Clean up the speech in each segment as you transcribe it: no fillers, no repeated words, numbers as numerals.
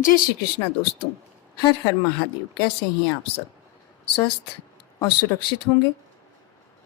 जय श्री कृष्णा दोस्तों। हर हर महादेव। कैसे हैं आप सब? स्वस्थ और सुरक्षित होंगे।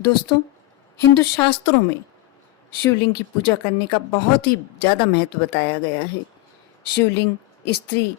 दोस्तों, हिंदू शास्त्रों में शिवलिंग की पूजा करने का बहुत ही ज़्यादा महत्व बताया गया है। शिवलिंग स्त्री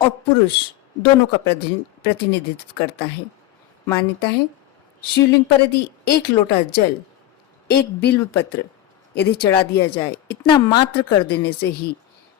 और पुरुष दोनों का प्रतिनिधित्व करता है। मान्यता है, शिवलिंग पर यदि एक लोटा जल, एक बिल्व पत्र यदि चढ़ा दिया जाए, इतना मात्र कर देने से ही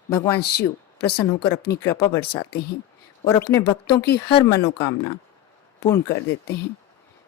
भगवान शिव प्रसन्न होकर अपनी कृपा बरसाते हैं और अपने भक्तों की हर मनोकामना पूर्ण कर देते हैं।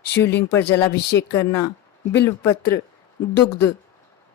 शिवलिंग पर जलाभिषेक करना, बिल्वपत्र, दुग्ध,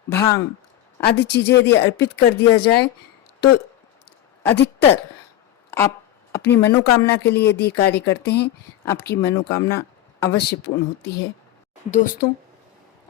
भांग आदि चीजें यदि अर्पित कर दिया जाए तो अधिकतर आप अपनी मनोकामना के लिए यदि कार्य करते हैं, आपकी मनोकामना अवश्य पूर्ण होती है। दोस्तों,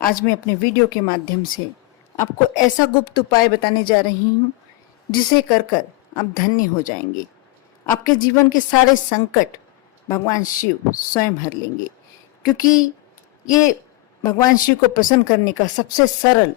आज मैं अपने वीडियो के माध्यम से आपको ऐसा गुप्त उपाय बताने जा रही हूँ जिसे कर कर आप धन्य हो जाएंगे। आपके जीवन के सारे संकट भगवान शिव स्वयं हर लेंगे, क्योंकि ये भगवान शिव को प्रसन्न करने का सबसे सरल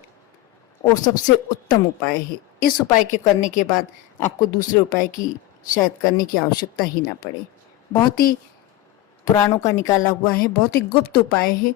और सबसे उत्तम उपाय है। इस उपाय के करने के बाद आपको दूसरे उपाय की शायद करने की आवश्यकता ही ना पड़े। बहुत ही पुराणों का निकाला हुआ है, बहुत ही गुप्त उपाय है।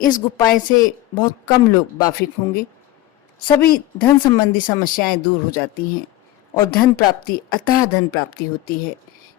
इस उपाय से बहुत कम लोग वाकिफ होंगे। सभी धन संबंधी समस्याएं दूर हो जाती हैं और धन प्राप्ति, अतः धन प्राप्ति होती है।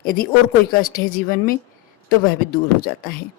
यदि और कोई कष्ट है जीवन में तो वह भी दूर हो जाता है।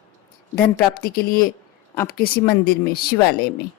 धन प्राप्ति के लिए आप किसी मंदिर में, शिवालय में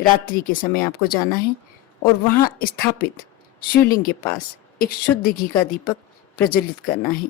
रात्रि के समय आपको जाना है और वहां स्थापित शिवलिंग के पास एक शुद्ध घी का दीपक प्रज्वलित करना है।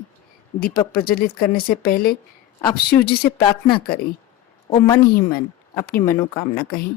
दीपक प्रज्वलित करने से पहले आप शिव जी से प्रार्थना करें और मन ही मन अपनी मनोकामना कहें।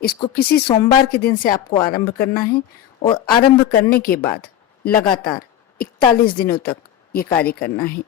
इसको किसी सोमवार के दिन से आपको आरंभ करना है और आरंभ करने के बाद लगातार 41 दिनों तक ये कार्य करना है।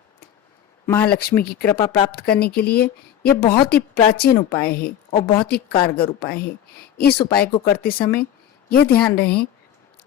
महालक्ष्मी की कृपा प्राप्त करने के लिए यह बहुत ही प्राचीन उपाय है और बहुत ही कारगर उपाय है। इस उपाय को करते समय यह ध्यान रहे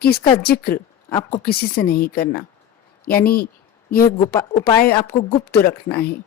कि इसका जिक्र आपको किसी से नहीं करना, यानी यह उपाय आपको गुप्त रखना है।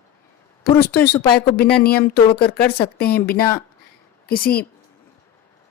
पुरुष तो इस उपाय को बिना नियम तोड़कर कर सकते हैं, बिना किसी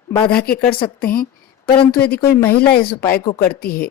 बाधा के कर सकते हैं, परंतु यदि कोई महिला इस उपाय को करती है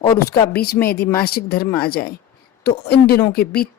और उसका बीच में यदि मासिक धर्म आ जाए तो इन दिनों के बीत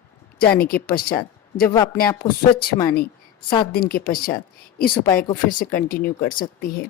जाने के पश्चात, जब वह अपने आप को स्वच्छ माने, 7 दिन के पश्चात इस उपाय को फिर से कंटिन्यू कर सकती है।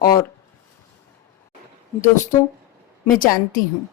और दोस्तों, मैं जानती हूँ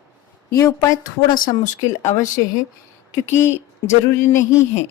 ये उपाय थोड़ा सा मुश्किल अवश्य है, क्योंकि जरूरी नहीं है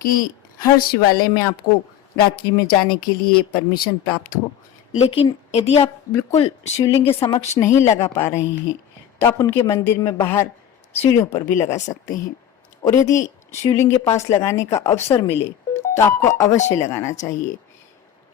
कि हर शिवालय में आपको रात्रि में जाने के लिए परमिशन प्राप्त हो। लेकिन यदि आप बिल्कुल शिवलिंग के समक्ष नहीं लगा पा रहे हैं तो आप उनके मंदिर में बाहर सीढ़ियों पर भी लगा सकते हैं। और यदि शिवलिंग के पास लगाने का अवसर मिले तो आपको अवश्य लगाना चाहिए।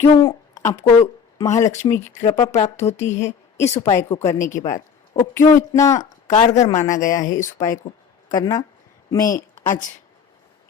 क्यों आपको महालक्ष्मी की कृपा प्राप्त होती है इस उपाय को करने के बाद, और क्यों इतना कारगर माना गया है इस उपाय को करना, मैं आज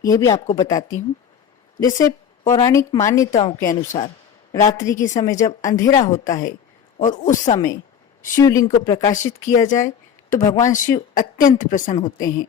ये भी आपको बताती हूँ। जैसे पौराणिक मान्यताओं के अनुसार रात्रि के समय जब अंधेरा होता है और उस समय शिवलिंग को प्रकाशित किया जाए तो भगवान शिव अत्यंत प्रसन्न होते हैं।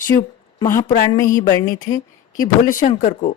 शिव महापुराण में ही वर्णित है कि भोले शंकर को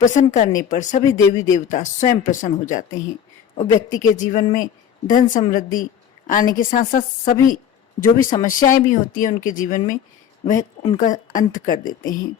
प्रसन्न करने पर सभी देवी देवता स्वयं प्रसन्न हो जाते हैं और व्यक्ति के जीवन में धन समृद्धि आने के साथ साथ सभी जो भी समस्याएं भी होती है उनके जीवन में, वह उनका अंत कर देते हैं।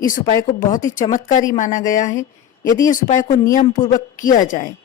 इस उपाय को बहुत ही चमत्कारी माना गया है। यदि इस उपाय को नियम पूर्वक किया जाए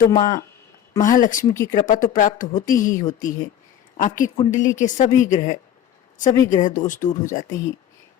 तो माँ महालक्ष्मी की कृपा तो प्राप्त होती ही होती है। आपकी कुंडली के सभी ग्रह दोष दूर हो जाते हैं।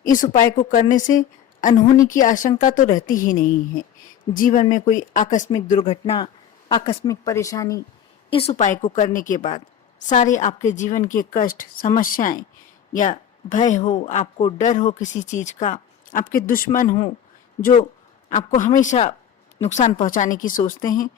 इस उपाय को करने से अनहोनी की आशंका तो रहती ही नहीं है। जीवन में कोई आकस्मिक दुर्घटना, आकस्मिक परेशानी इस उपाय को करने के बाद सारे आपके जीवन के कष्ट, समस्याएं या भय हो, आपको डर हो किसी चीज का, आपके दुश्मन हो जो आपको हमेशा नुकसान पहुंचाने की सोचते हैं,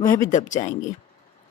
वह भी दब जाएंगे।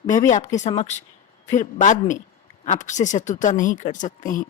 वह भी आपके समक्ष फिर बाद में आपसे शत्रुता नहीं कर सकते हैं।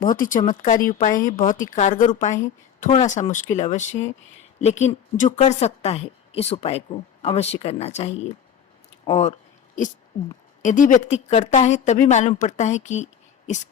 बहुत ही चमत्कारी उपाय है, बहुत ही कारगर उपाय है। थोड़ा सा मुश्किल अवश्य है, लेकिन जो कर सकता है इस उपाय को अवश्य करना चाहिए। और इस यदि व्यक्ति करता है तभी मालूम पड़ता है कि इस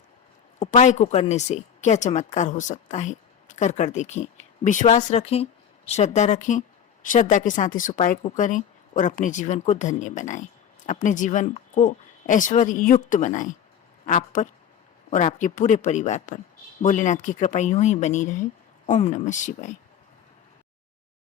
उपाय को करने से क्या चमत्कार हो सकता है। कर कर देखें, विश्वास रखें, श्रद्धा रखें, श्रद्धा के साथ इस उपाय को करें और अपने जीवन को धन्य बनाएं, अपने जीवन को ऐश्वर्य युक्त बनाएं। आप पर और आपके पूरे परिवार पर भोलेनाथ की कृपा यूं ही बनी रहे। ओम नमः शिवाय।